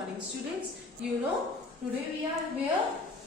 morning, students. Today we are where?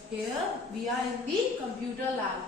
Here we are in the computer lab.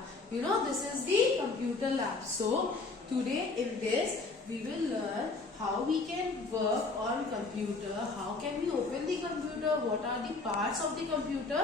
This is the computer lab. So today in this we will learn how we can work on computer, how can we open the computer, what are the parts of the computer.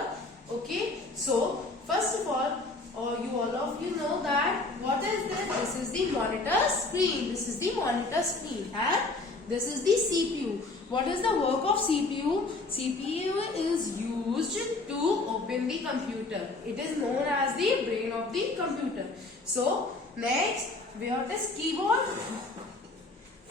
Okay, so first of all, all of you know that what is this? This is the monitor screen. This is the monitor screen and this is the CPU. What is the work of CPU? CPU is used to open the computer. It is known as the brain of the computer. So next, what is keyboard?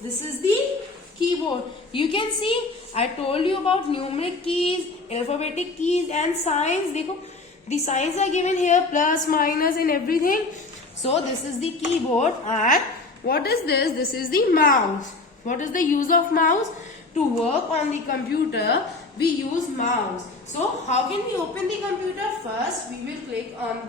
This is the keyboard. You can see I told you about numeric keys, alphabetic keys and signs. Dekho, the signs are given here, plus, minus and everything. So this is the keyboard. And what is this? This is the mouse. What is the use of mouse? To work on the computer, we use mouse. So how can we open the computer? First, we will click on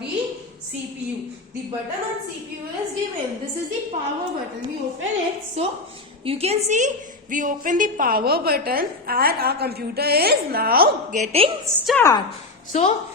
the CPU. The button on CPU is given. This is the power button. We open it. So you can see we open the power button and our computer is now getting start. So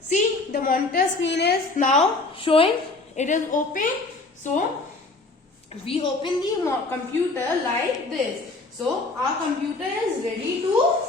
see, the monitor screen is now showing. It is open. So we open the computer like this. So our computer is ready to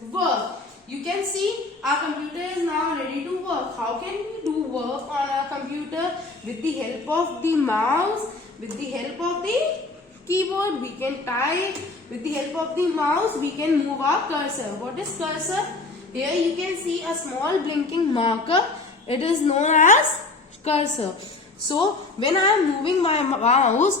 work. You can see our computer is now ready to work. How can we do work on our computer? With the help of the mouse, with the help of the keyboard, we can type. With the help of the mouse, we can move our cursor. What is cursor? Here you can see a small blinking marker. It is known as cursor. So when I am moving my mouse,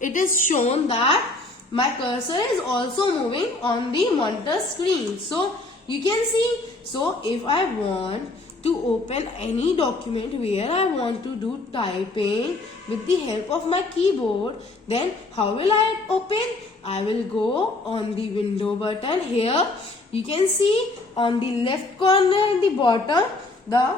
it is shown that my cursor is also moving on the monitor screen. So you can see, so if I want to open any document where I want to do typing with the help of my keyboard, then how will I open? I will go on the window button here. You can see on the left corner in the bottom, the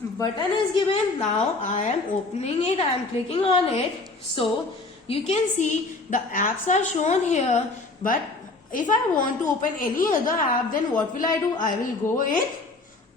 button is given. Now I am opening it, I am clicking on it. So you can see the apps are shown here, but if I want to open any other app, then what will I do? I will go in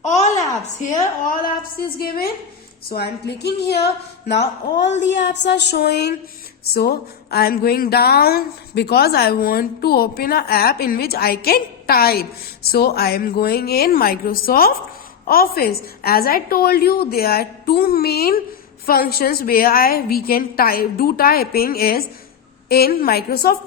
all apps. Here all apps is given. So I am clicking here. Now all the apps are showing. So I am going down because I want to open an app in which I can type. So I am going in Microsoft Office. As I told you, there are two main functions where we can do typing is in Microsoft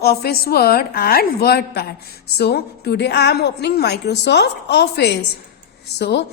Office Word and WordPad. So today I am opening Microsoft Office. So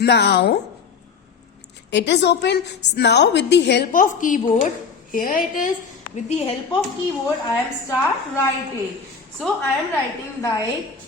now it is open. Now with the help of keyboard, here it is. With the help of keyboard, I am start writing. So I am writing like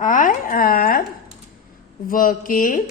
I am working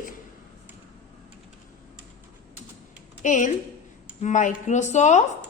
in Microsoft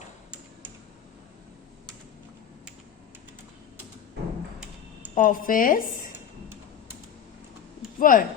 Office Word.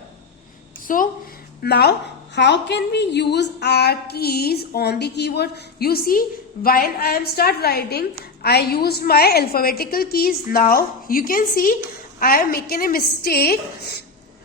So now how can we use our keys on the keyboard? You see, while I am start writing, I used my alphabetical keys. Now you can see I am making a mistake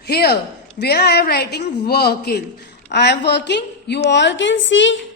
here where I am writing working. I am working. You all can see.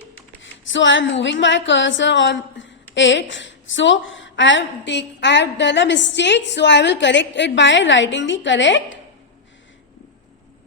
So I am moving my cursor on it. So I have done a mistake. So I will correct it by writing the correct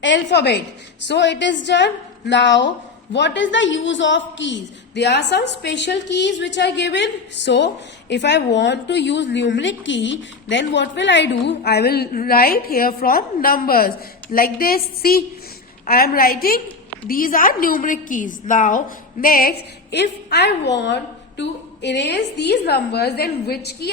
alphabet. So it is done. Now what is the use of keys? There are some special keys which are given. So if I want to use numeric key, then what will I do? I will write here from numbers like this. See, I am writing. These are numeric keys. Now, next, if I want to erase these numbers, then which key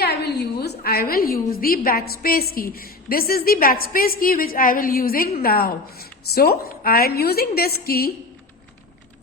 I will use? I will use the backspace key. This is the backspace key which I will using now. So, I am using this key.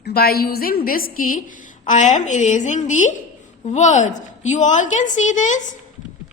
By using this key, I am erasing the words. You all can see this.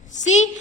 See,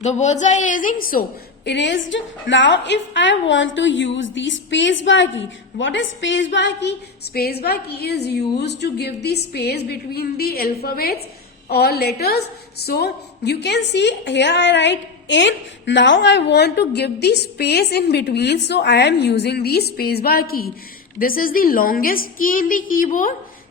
the words are erasing. So, erased. Now if I want to use the spacebar key, what is spacebar key? Spacebar key is used to give the space between the alphabets or letters. So you can see here I write in. Now I want to give the space in between, so I am using the spacebar key. This is the longest key in the keyboard.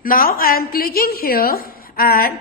Now I am clicking here, and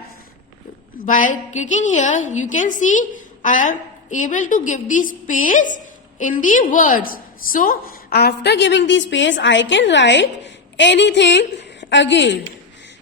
by clicking here you can see I am able to give the space in the words. So after giving the space I can write anything again.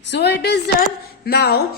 So it is done. Now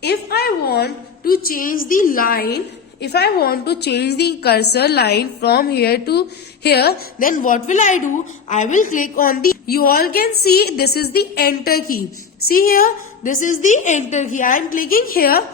if I want to change the line, if I want to change the cursor line from here to here, then what will I do? I will click on the, you all can see this is the enter key. See here, this is the enter key. I am clicking here,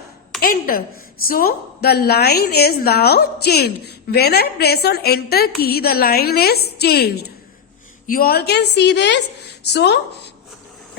enter. So the line is now changed. When I press on enter key, the line is changed. You all can see this. So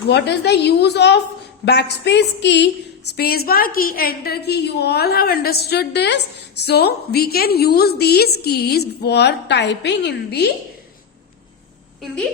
what is the use of backspace key, spacebar key, enter key? You all have understood this. So we can use these keys for typing in the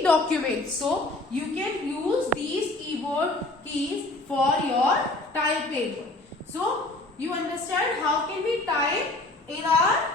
document. So you can use these keyboard keys for your typing. So you understand how can we type in our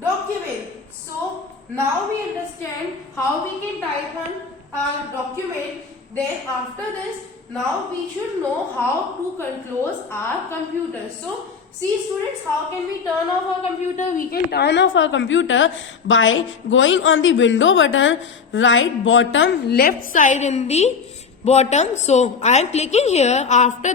document. So now we understand how we can type on our document. Then after this, now we should know how to close our computer. So see students, how can we turn off our computer? We can turn off our computer by going on the window button, right bottom left side in the bottom. So I am clicking here. After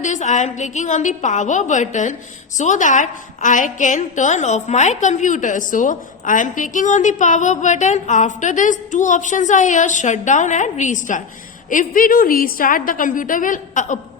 this I am clicking on the power button so that I can turn off my computer. So I am clicking on the power button. After this, two options are here, shut down and restart. If we do restart, the computer will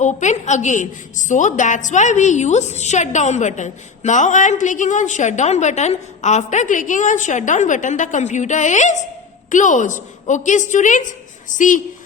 open again. So that's why we use shutdown button. Now I am clicking on shutdown button. After clicking on shutdown button, the computer is closed. Okay students, see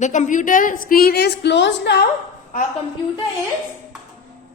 the computer screen is closed now. Our computer is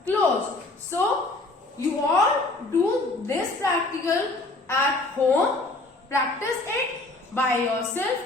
closed. So you all do this practical at home. Practice it by yourself.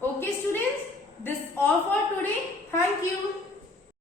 Okay students, this is all for today. Thank you.